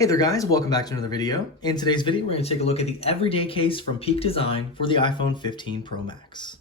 Hey there guys, welcome back to another video. In today's video, we're going to take a look at the everyday case from Peak Design for the iPhone 15 Pro Max.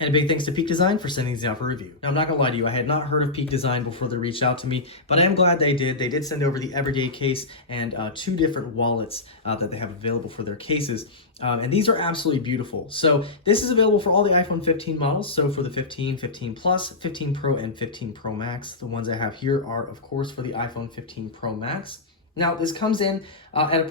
And a big thanks to Peak Design for sending these out for review. Now, I'm not gonna lie to you, I had not heard of Peak Design before they reached out to me, but I am glad they did. They did send over the everyday case and two different wallets that they have available for their cases. And these are absolutely beautiful. So this is available for all the iPhone 15 models. So for the 15, 15 Plus, 15 Pro, and 15 Pro Max. The ones I have here are, of course, for the iPhone 15 Pro Max. Now, this comes in at a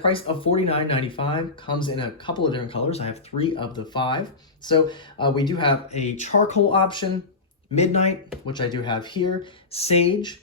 price of $49.95, comes in a couple of different colors. I have 3 of the 5. So we do have a charcoal option, midnight, which I do have here, sage,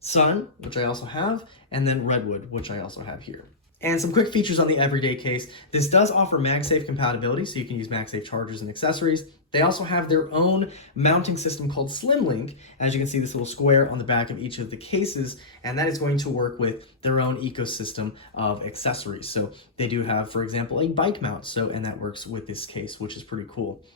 sun, which I also have, and then redwood, which I also have here. And some quick features on the everyday case. This does offer MagSafe compatibility, so you can use MagSafe chargers and accessories. They also have their own mounting system called SlimLink. As you can see, this little square on the back of each of the cases, and that is going to work with their own ecosystem of accessories. So they do have, for example, a bike mount, and that works with this case, which is pretty cool.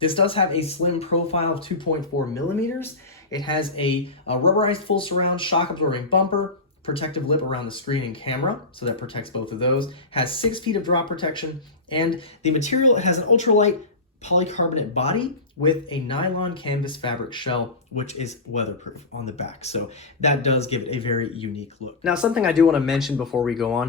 This does have a slim profile of 2.4 millimeters. It has a rubberized full surround shock absorbing bumper, protective lip around the screen and camera, so that protects both of those, has 6 feet of drop protection, and the material has an ultralight polycarbonate body with a nylon canvas fabric shell, which is weatherproof on the back. So that does give it a very unique look. Now, something I do want to mention before we go on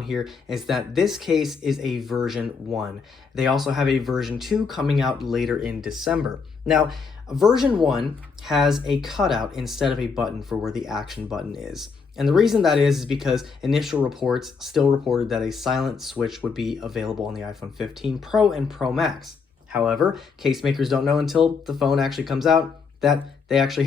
here is that this case is a version 1. They also have a version 2 coming out later in December. Now, version 1 has a cutout instead of a button for where the action button is. And the reason that is because initial reports still reported that a silent switch would be available on the iPhone 15 Pro and Pro Max. However, case makers don't know until the phone actually comes out that they actually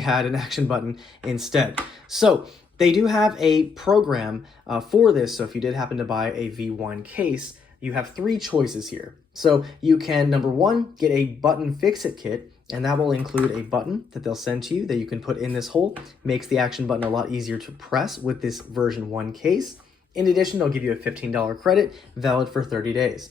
had an action button instead. So they do have a program for this. So if you did happen to buy a V1 case, you have 3 choices here. So you can, number 1, get a button fix-it kit, and that will include a button that they'll send to you that you can put in this hole. Makes the action button a lot easier to press with this version 1 case. In addition, they'll give you a $15 credit, valid for 30 days.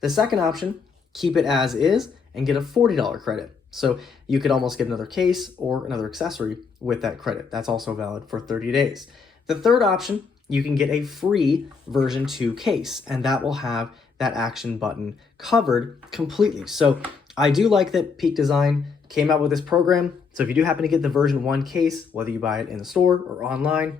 The second option, keep it as is and get a $40 credit. So you could almost get another case or another accessory with that credit. That's also valid for 30 days. The third option, you can get a free version 2 case, and that will have that action button covered completely. So I do like that Peak Design came out with this program. So if you do happen to get the version 1 case, whether you buy it in the store or online,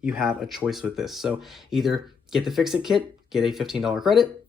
you have a choice with this. So either get the Fix-It Kit, get a $15 credit,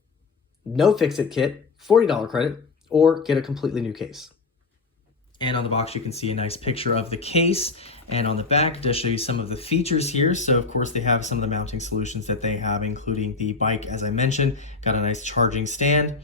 no Fix-It Kit, $40 credit, or get a completely new case. And on the box, you can see a nice picture of the case. And on the back, it does show you some of the features here. So of course, they have some of the mounting solutions that they have, including the bike, as I mentioned, got a nice charging stand.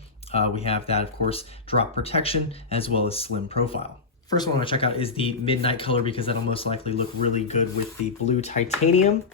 We have that, of course, drop protection, as well as slim profile. First one I want to check out is the midnight color, because that'll most likely look really good with the blue titanium.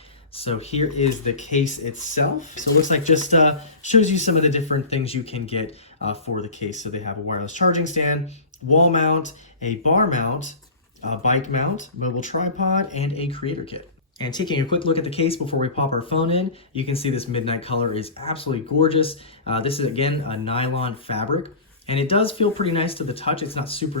So here is the case itself. So it looks like just shows you some of the different things you can get for the case. So they have a wireless charging stand, wall mount, a bar mount, a bike mount, mobile tripod, and a creator kit. And taking a quick look at the case before we pop our phone in, you can see this midnight color is absolutely gorgeous. This is, again, a nylon fabric, and it does feel pretty nice to the touch. It's not super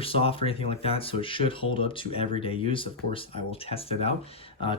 soft or anything like that, so it should hold up to everyday use. Of course, I will test it out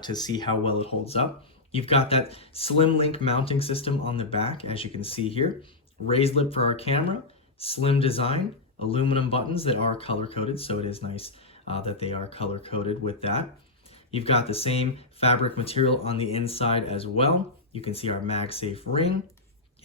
to see how well it holds up. You've got that SlimLink mounting system on the back, as you can see here. Raised lip for our camera, slim design, aluminum buttons that are color-coded, so it is nice that they are color-coded with that. You've got the same fabric material on the inside as well. You can see our MagSafe ring,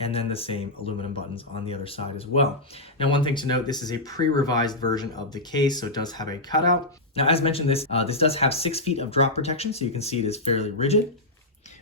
and then the same aluminum buttons on the other side as well. Now, one thing to note, this is a pre-revised version of the case, so it does have a cutout. Now, as mentioned, this does have 6 feet of drop protection, so you can see it is fairly rigid.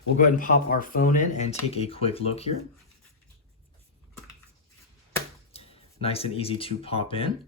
We'll go ahead and pop our phone in and take a quick look here. Nice and easy to pop in.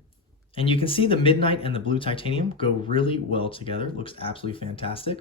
And you can see the midnight and the blue titanium go really well together. Looks absolutely fantastic.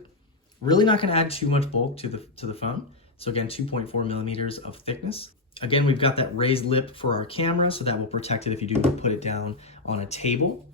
Really not going to add too much bulk to the phone. So again, 2.4 millimeters of thickness. Again, we've got that raised lip for our camera, so that will protect it if you do put it down on a table.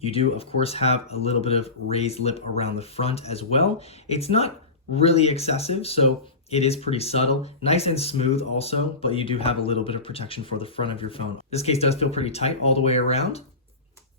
You do, of course, have a little bit of raised lip around the front as well. It's not really excessive, so it is pretty subtle. Nice and smooth also, but you do have a little bit of protection for the front of your phone. This case does feel pretty tight all the way around.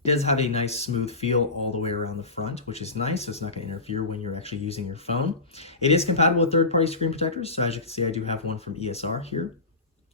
It does have a nice smooth feel all the way around the front, which is nice. So it's not going to interfere when you're actually using your phone. It is compatible with third-party screen protectors. So as you can see, I do have one from ESR here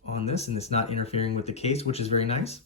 on this, and it's not interfering with the case, which is very nice.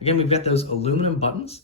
Again, we've got those aluminum buttons.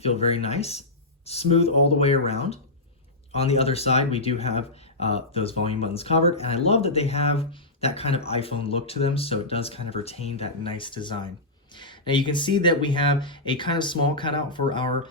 Feel very nice, smooth all the way around. On the other side, we do have those volume buttons covered, and I love that they have that kind of iPhone look to them, so it does kind of retain that nice design. Now you can see that we have a kind of small cutout for our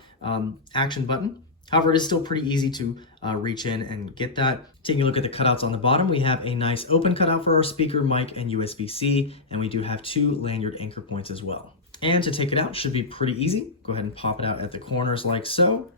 action button. However, it is still pretty easy to reach in and get that. Taking a look at the cutouts on the bottom, we have a nice open cutout for our speaker, mic, and USB-C, and we do have 2 lanyard anchor points as well. And to take it out should be pretty easy. Go ahead and pop it out at the corners like so.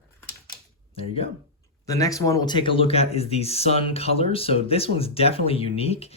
There you go. The next one we'll take a look at is the sun colors. So this one's definitely unique.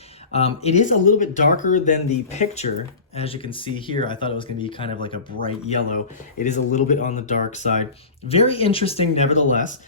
It is a little bit darker than the picture. As you can see here, I thought it was going to be kind of like a bright yellow. It is a little bit on the dark side. Very interesting nevertheless.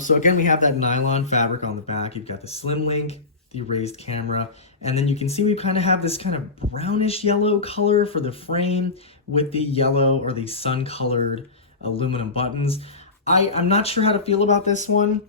So again, we have that nylon fabric on the back. You've got the SlimLink, the raised camera, and then you can see we kind of have this kind of brownish yellow color for the frame with the yellow or the sun colored aluminum buttons. I'm not sure how to feel about this one.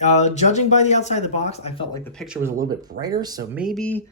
Judging by the outside of the box, I felt like the picture was a little bit brighter, so maybe,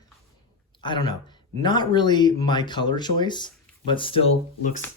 I don't know. Not really my color choice, but still looks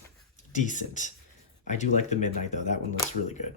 decent. I do like the midnight though. That one looks really good.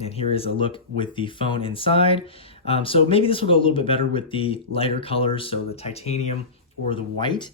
And here is a look with the phone inside. So maybe this will go a little bit better with the lighter colors, so the titanium or the white.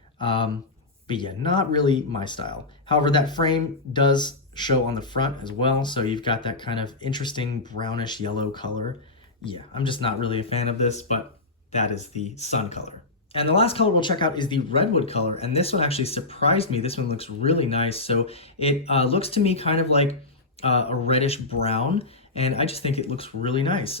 But yeah, not really my style. However, that frame does show on the front as well, so you've got that kind of interesting brownish yellow color. Yeah, I'm just not really a fan of this, but that is the sun color. And the last color we'll check out is the Redwood color, and this one actually surprised me. This one looks really nice. So it looks to me kind of like a reddish brown, and I just think it looks really nice.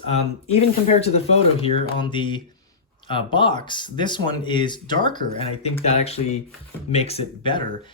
Even compared to the photo here on the box, this one is darker, and I think that actually makes it better.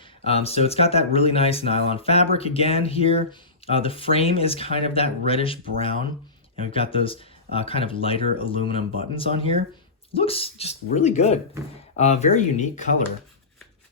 So it's got that really nice nylon fabric again here. The frame is kind of that reddish brown, and we've got those kind of lighter aluminum buttons on here. Looks just really good. Very unique color.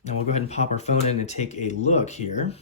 And we'll go ahead and pop our phone in and take a look here.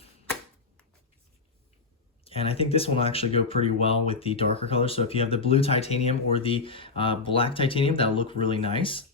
And I think this one will actually go pretty well with the darker color. So if you have the blue titanium or the black titanium, that'll look really nice.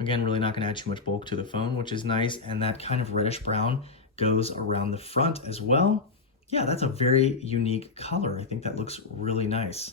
Again, really not going to add too much bulk to the phone, which is nice. And that kind of reddish brown goes around the front as well. Yeah, that's a very unique color. I think that looks really nice.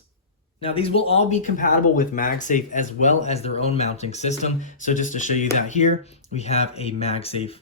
Now, these will all be compatible with MagSafe as well as their own mounting system. So just to show you that here, we have a MagSafe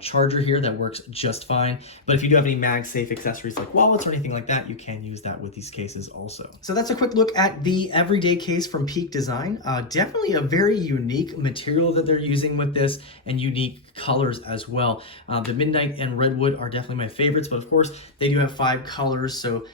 charger here that works just fine. But if you do have any MagSafe accessories like wallets or anything like that, you can use that with these cases also. So that's a quick look at the everyday case from Peak Design. Definitely a very unique material that they're using with this, and unique colors as well. The Midnight and Redwood are definitely my favorites, but of course they do have 5 colors, so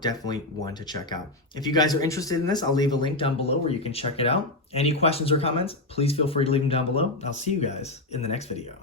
definitely one to check out. If you guys are interested in this, I'll leave a link down below where you can check it out. Any questions or comments, please feel free to leave them down below. I'll see you guys in the next video.